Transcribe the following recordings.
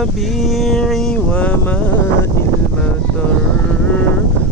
الربيع وماء المطر.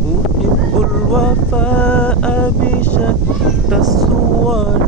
أحب الوفاء بشتى الصور.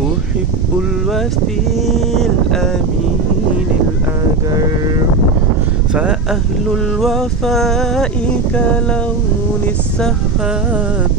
أحب الوفي الأمين الأجر. فأهل الوفاء كلون السحاب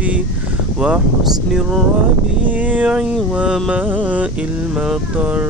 وحسن الربيع وماء المطر.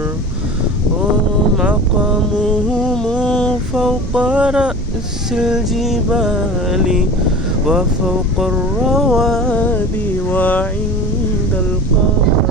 مقامهم فوق رأس الجبال وفوق الروابي وعند القمر.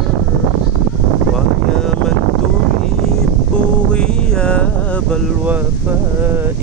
ويا من تحب غياب الوفاء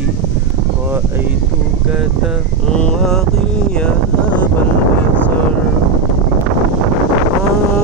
رأيتك تهوى غياب البصر.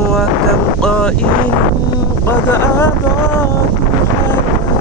وكم قائل قد أضاعت حياتي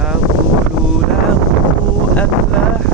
أقول له أفلح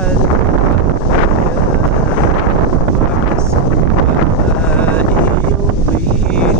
وحسن الوفاء يطيل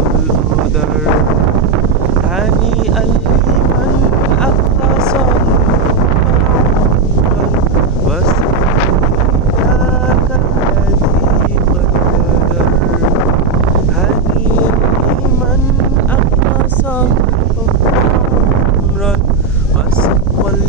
الأدر. هنيئا لمن أخلص وسقا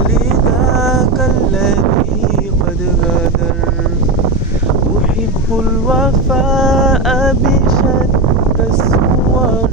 لذاك الذي قد غدر. أحب الوفاء بشتى الصور.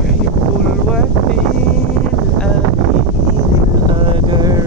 أحب الوفي الأمين الأجر.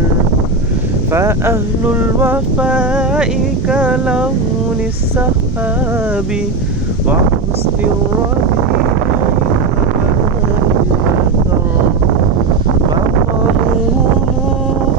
فأهل الوفاء كلون السحاب وحسن الربيع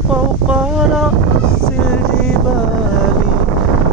فوق رأس الجبال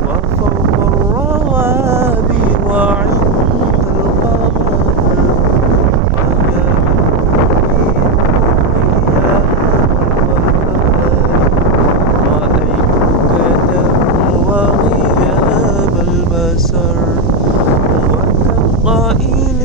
وفوق الروابي وعند القمر. ويا رأيتك تهوى غياب البصر. وكم قائل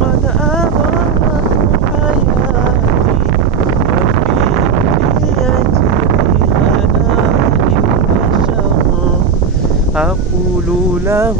قد أضاعت حياتي أقول له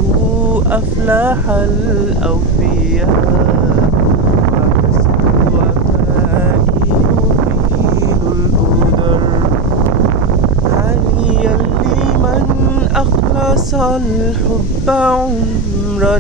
أفلح الأوفياء وحسن الوفاء يطيل الأدر. هنيئا لمن أخلص الحب عمرا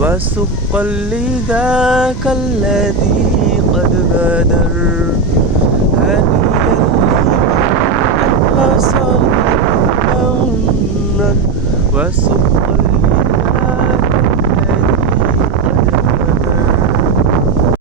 وسقا لذاك الذي قد غدر.